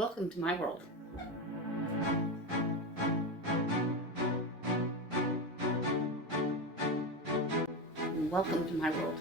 Welcome to my world. Welcome to my world.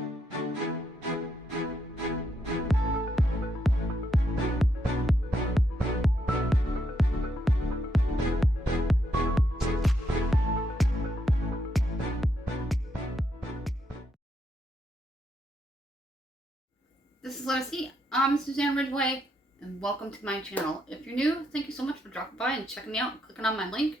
This is Let's Eat. I'm Suzanne Ridgway, and welcome to my channel. If you're new, thank you so much for dropping by and checking me out and clicking on my link.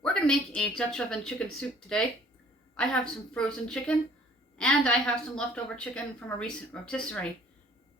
We're going to make a Dutch oven chicken soup today. I have some frozen chicken, and I have some leftover chicken from a recent rotisserie.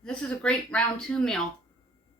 This is a great round 2 meal.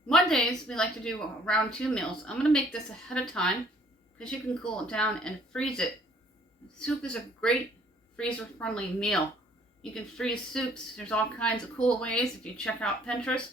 Mondays, we like to do round 2 meals. I'm going to make this ahead of time, because you can cool it down and freeze it. Soup is a great freezer-friendly meal. You can freeze soups. There's all kinds of cool ways if you check out Pinterest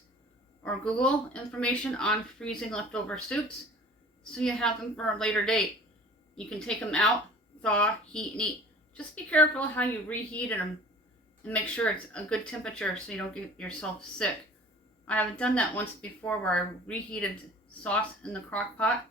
or Google information on freezing leftover soups, so you have them for a later date. You can take them out, thaw, heat, and eat. Just be careful how you reheat them and make sure it's a good temperature so you don't get yourself sick. I have done that once before where I reheated sauce in the crock pot,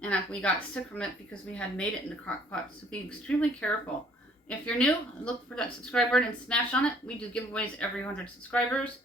and we got sick from it because we had made it in the crock pot, so be extremely careful. If you're new, look for that subscribe button and smash on it. We do giveaways every 100 subscribers.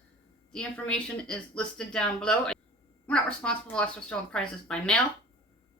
The information is listed down below. We're not responsible unless we're selling prizes by mail.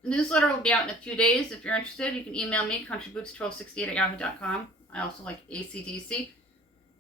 The newsletter will be out in a few days. If you're interested, you can email me, countryboots1268@yahoo.com. I also like AC/DC.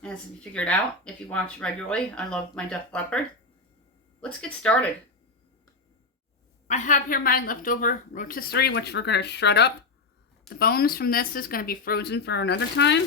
As you figured out, if you watch regularly, I love my Def Leppard. Let's get started. I have here my leftover rotisserie, which we're going to shred up. The bones from this is going to be frozen for another time.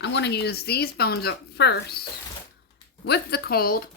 I'm going to use these bones up first. With the cold,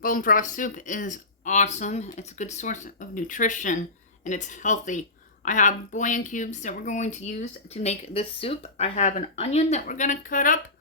bone broth soup is awesome. It's a good source of nutrition, and it's healthy. I have bouillon cubes that we're going to use to make this soup. I have an onion that we're going to cut up,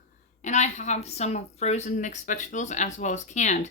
and I have some frozen mixed vegetables as well as canned.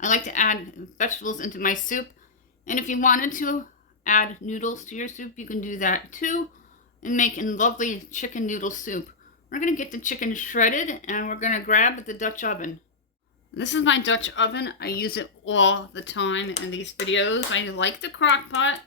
I like to add vegetables into my soup, and if you wanted to add noodles to your soup, you can do that too. And make a lovely chicken noodle soup. We're going to get the chicken shredded, and we're going to grab the Dutch oven. This is my Dutch oven. I use it all the time in these videos. I like the crock pot,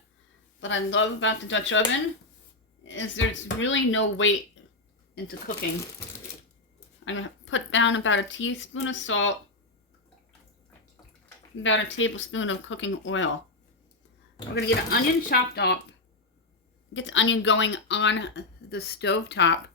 but I love about the Dutch oven is there's really no weight into cooking. I'm going to put down about a teaspoon of salt, about a tablespoon of cooking oil. We're going to get an onion chopped up. Get the onion going on the stove top.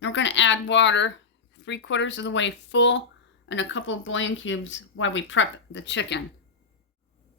And we're going to add water 3/4 of the way full and a couple of bouillon cubes while we prep the chicken.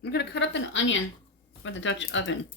I'm going to cut up an onion for the Dutch oven.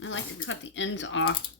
I like to cut the ends off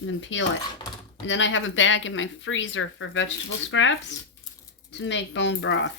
and then peel it. And then I have a bag in my freezer for vegetable scraps to make bone broth.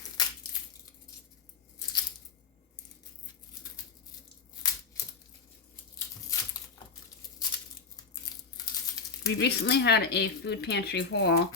We recently had a food pantry haul.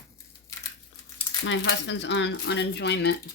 My husband's on unemployment.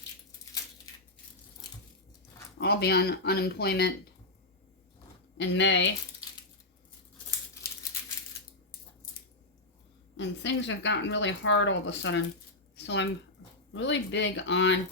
I'll be on unemployment in May. And things have gotten really hard all of a sudden. So I'm really big on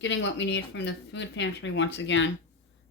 getting what we need from the food pantry once again.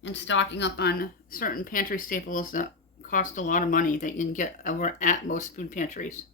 And stocking up on certain pantry staples that cost a lot of money that you can get over at most food pantries.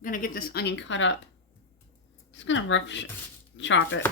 I'm going to get this onion cut up. Just going to rough chop it.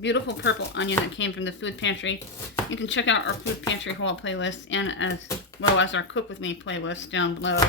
Beautiful purple onion that came from the food pantry. You can check out our food pantry haul playlist and as well as our Cook With Me playlist down below.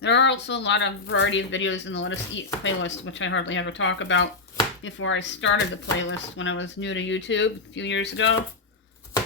There are also a lot of variety of videos in the Let Us Eat playlist, which I hardly ever talk about before I started the playlist when I was new to YouTube a few years ago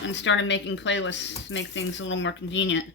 and started making playlists to make things a little more convenient.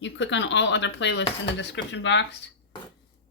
You click on all other playlists in the description box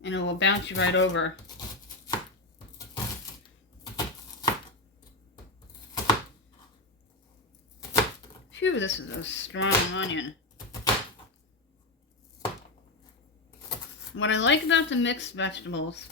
and it will bounce you right over. Phew, this is a strong onion. What I like about the mixed vegetables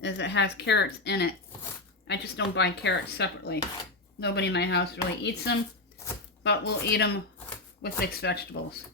is it has carrots in it. I I just don't buy carrots separately. Nobody in my house really eats them, but we'll eat them with mixed vegetables.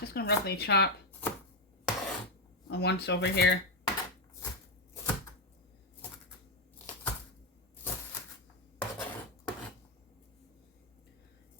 Just gonna roughly chop once over here.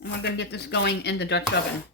And we're gonna get this going in the Dutch oven.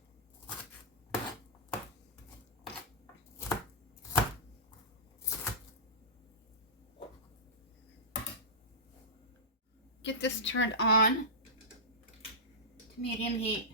Get this turned on to medium heat.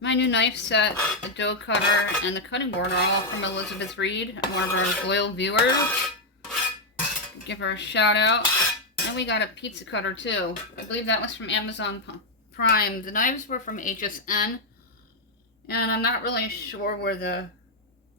My new knife set, the dough cutter, and the cutting board are all from Elizabeth Reed, one of our loyal viewers. Give her a shout out. And we got a pizza cutter too. I believe that was from Amazon Prime. The knives were from HSN. And I'm not really sure where the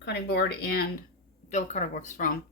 cutting board and dough cutter was from.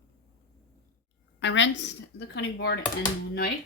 I rinsed the cutting board and the knife.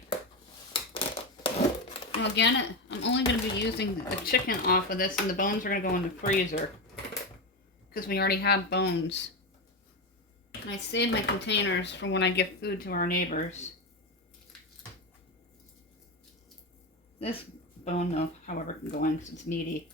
Now again, I'm only going to be using the chicken off of this, and the bones are going to go in the freezer. Because we already have bones. And I save my containers for when I give food to our neighbors. This bone, though, however, can go in because it's meaty.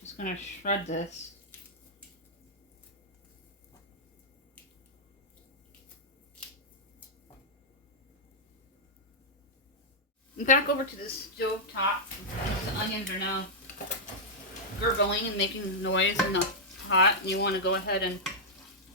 Just going to shred this. Back over to the stove top. The onions are now gurgling and making noise in the pot. You want to go ahead and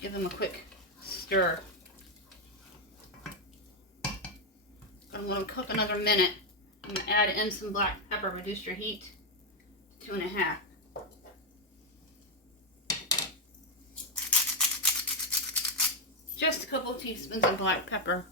give them a quick stir. I'm going to cook another minute. I'm going to add in some black pepper. Reduce your heat to 2.5. Just a couple of teaspoons of black pepper.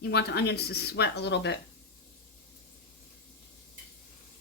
You want the onions to sweat a little bit.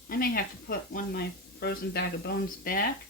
I may have to put one of my frozen bag of bones back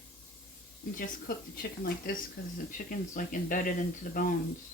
and just cook the chicken like this because the chicken's like embedded into the bones.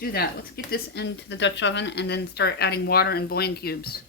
Do that. Let's get this into the Dutch oven and then start adding water and Bouillon cubes.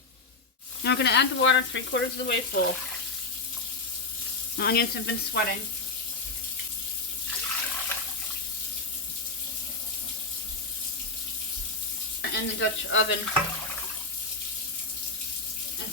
Now we're going to add the water 3/4 of the way full. The onions have been sweating. In the Dutch oven and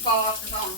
fall off the bone.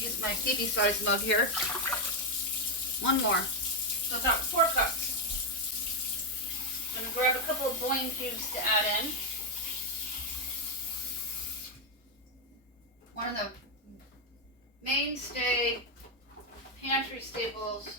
Use my baby size mug here. One more. So about 4 cups. I'm going to grab a couple of Bouillon cubes to add in. One of the mainstay pantry staples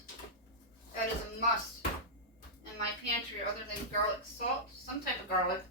that is a must in my pantry other than garlic salt, some type of garlic,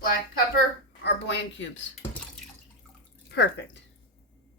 black pepper, or Bouillon cubes. Perfect.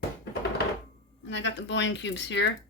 And I got the Bouillon cubes here.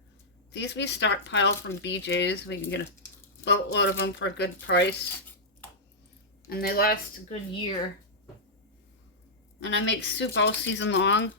These we stockpiled from BJ's. We can get a boatload of them for a good price, and they last a good year. And I make soup all season long,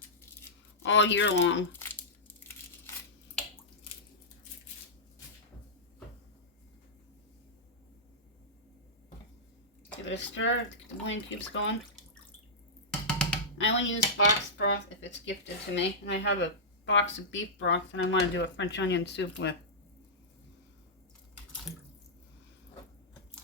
all year long. Give it a stir to get the Bouillon cubes going. I only use boxed broth if it's gifted to me, and I have a box of beef broth that I want to do a French onion soup with.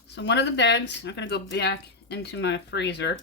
So one of the bags are going to go back into my freezer.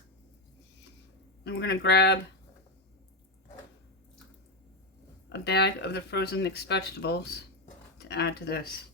And we're going to grab a bag of the frozen mixed vegetables to add to this.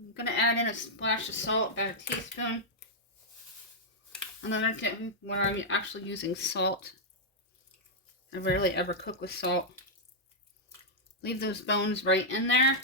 I'm going to add in a splash of salt, about a teaspoon. Another tip when I'm actually using salt. I rarely ever cook with salt. Leave those bones right in there.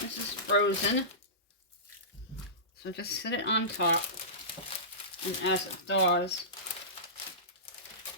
This is frozen, so just set it on top, and as it thaws,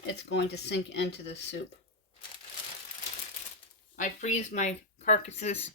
it's going to sink into the soup. I freeze my carcasses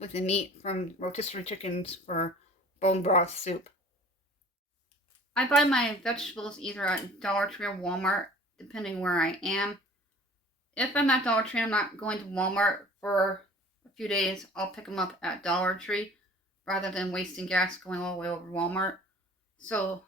with the meat from rotisserie chickens for bone broth soup. I buy my vegetables either at Dollar Tree or Walmart, depending where I am. If I'm at Dollar Tree, I'm not going to Walmart for a few days. I'll pick them up at Dollar Tree rather than wasting gas going all the way over Walmart. So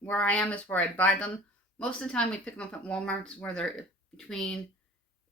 where I am is where I buy them. Most of the time we pick them up at Walmart's where they're between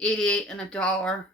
$88 and $1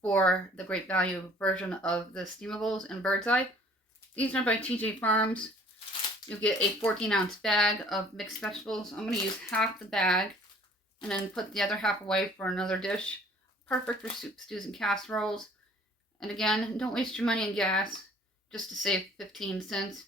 for the great value version of the steamables and Bird's Eye. These are by TJ Farms. You'll get a 14-ounce bag of mixed vegetables. I'm going to use half the bag and then put the other half away for another dish. Perfect for soup, stews, and casseroles. And again, don't waste your money on gas just to save 15 cents.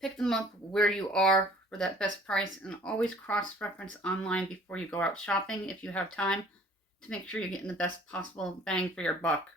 Pick them up where you are for that best price, and always cross-reference online before you go out shopping if you have time to make sure you're getting the best possible bang for your buck.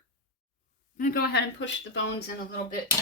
I'm going to go ahead and push the bones in a little bit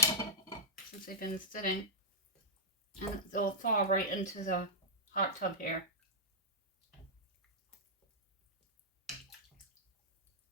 since they've been sitting, and they'll fall right into the hot tub here.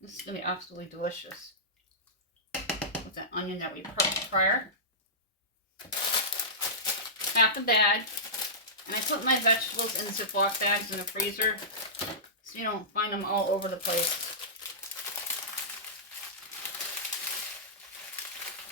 This is going to be absolutely delicious with that onion that we prepped prior. Half a bag, and I put my vegetables in Ziploc bags in the freezer so you don't find them all over the place.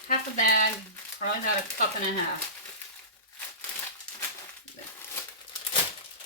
Half a bag, probably about a cup and a half.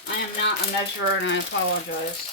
I am not a measurer, and I apologize.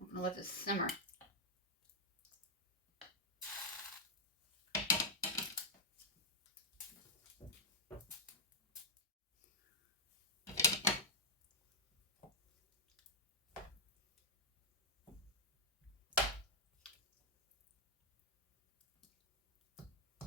I'm going to let this simmer.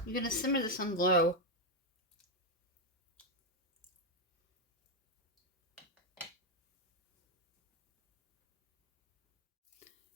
You're going to simmer this on low.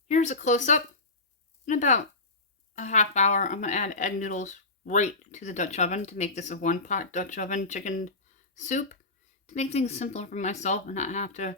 Here's a close-up. In about a half hour, I'm going to add egg noodles right to the Dutch oven to make this a one-pot Dutch oven chicken soup. To make things simpler for myself and not have to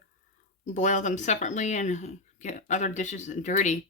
boil them separately and get other dishes dirty.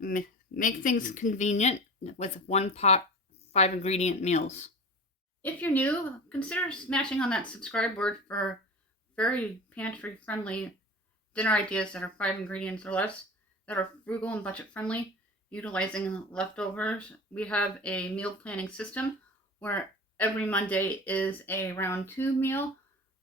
Make things convenient with one pot, 5 ingredient meals. If you're new, consider smashing on that subscribe word for very pantry friendly dinner ideas that are 5 ingredients or less, that are frugal and budget friendly, utilizing leftovers. We have a meal planning system where every Monday is a round 2 meal,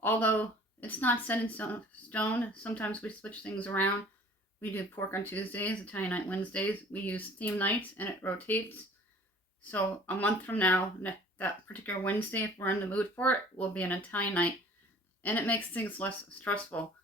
although it's not set in stone. Sometimes we switch things around. We do pork on Tuesdays, Italian night Wednesdays. We use theme nights, and it rotates. So a month from now, that particular Wednesday, if we're in the mood for it, will be an Italian night, and it makes things less stressful.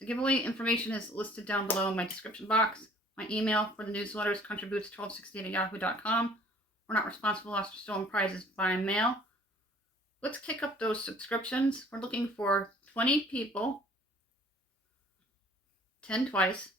The giveaway information is listed down below in my description box. My email for the newsletter is countryboots1268@yahoo.com. We're not responsible for stolen prizes by mail. Let's kick up those subscriptions. We're looking for 20 people, 10 twice,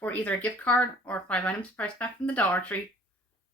for either a gift card or 5 items price pack from the Dollar Tree.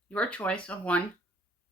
Your choice of one.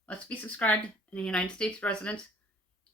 Let's be subscribed and a United States resident.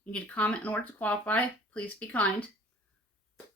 You need to comment in order to qualify. Please be kind.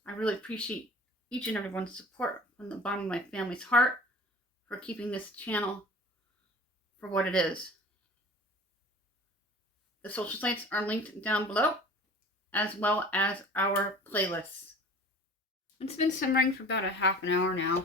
I really appreciate each and everyone's support from the bottom of my family's heart for keeping this channel for what it is. The social sites are linked down below, as well as our playlists. It's been simmering for about a half an hour now.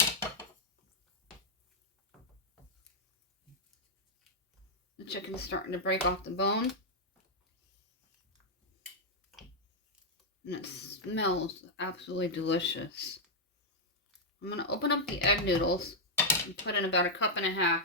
The chicken's starting to break off the bone. And it smells absolutely delicious. I'm going to open up the egg noodles and put in about a cup and a half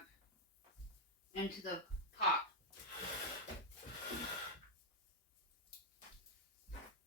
into the pot.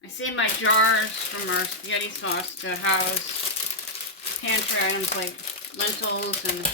I save my jars from our spaghetti sauce to house pantry items like lentils and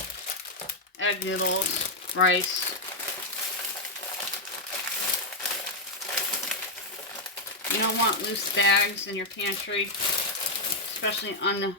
egg noodles, rice. You don't want loose bags in your pantry, especially unclosed,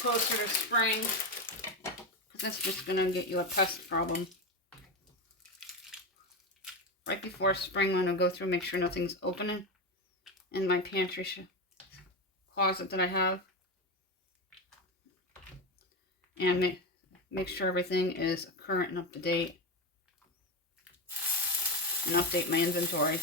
closer to spring, because that's just going to get you a pest problem. Right before spring, I'm going to go through and make sure nothing's opening in my pantry closet that I have. And make sure everything is current and up to date. And update my inventory.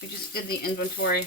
We just did the inventory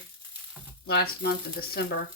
last month of December.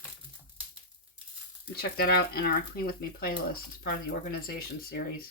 You check that out in our Clean With Me playlist as part of the organization series.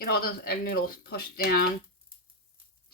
Get all those egg noodles pushed down.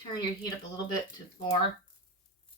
Turn your heat up a little bit to 4.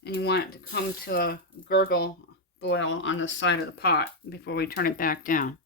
And you want it to come to a gurgle boil on the side of the pot before we turn it back down.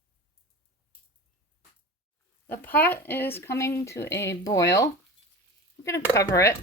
The pot is coming to a boil. We're going to cover it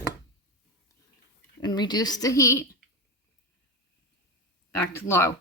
and reduce the heat back to low.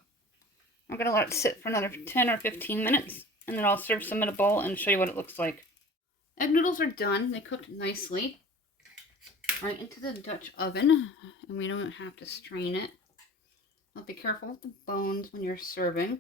I'm going to let it sit for another 10 or 15 minutes, and then I'll serve some in a bowl and show you what it looks like. Egg noodles are done. They cooked nicely. Right into the Dutch oven, and we don't have to strain it. I'll be careful with the bones when you're serving.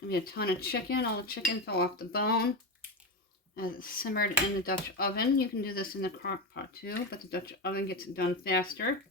Give me a ton of chicken. All the chicken fell off the bone as it simmered in the Dutch oven. You can do this in the crock pot too, but the Dutch oven gets it done faster.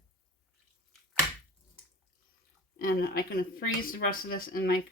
And I can freeze the rest of this in my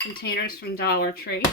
containers from Dollar Tree.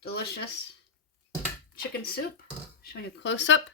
Delicious chicken soup. Show you a close-up.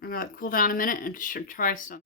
I'm going to let it cool down a minute and should try some.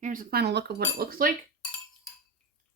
Here's a final look of what it looks like.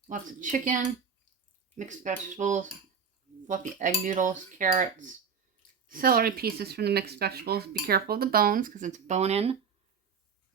Lots of chicken, mixed vegetables, fluffy egg noodles, carrots, celery pieces from the mixed vegetables. Be careful of the bones because it's bone-in.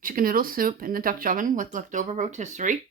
Chicken noodle soup in the Dutch oven with leftover rotisserie.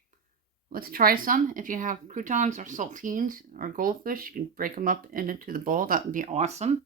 Let's try some. If you have croutons or saltines or goldfish, you can break them up into the bowl. That would be awesome.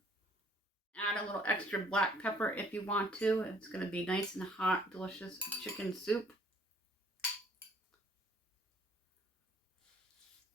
Add a little extra black pepper if you want to. It's going to be nice and hot, delicious chicken soup.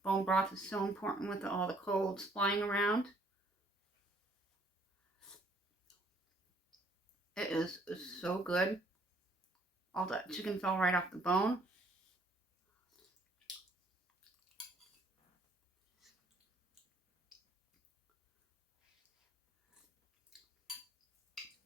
Bone broth is so important with all the colds flying around. It is so good. All that chicken fell right off the bone.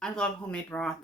I love homemade broth.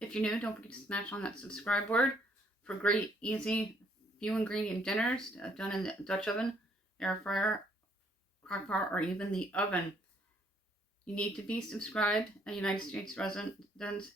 If you're new, don't forget to smash on that subscribe word for great, easy, few ingredient dinners done in the Dutch oven, air fryer, crock pot, or even the oven. You need to be subscribed, a United States resident,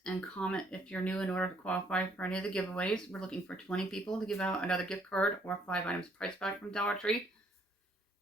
and comment if you're new in order to qualify for any of the giveaways. We're looking for 20 people to give out another gift card or 5 items price pack from Dollar Tree.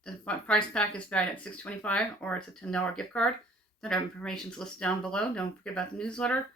The price pack is valued at $6.25, or it's a $10 gift card. That information is listed down below. Don't forget about the newsletter.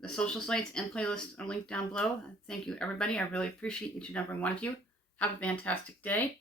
The social sites and playlists are linked down below. Thank you, everybody. I really appreciate each and every one of you. Have a fantastic day.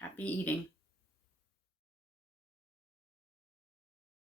Happy eating.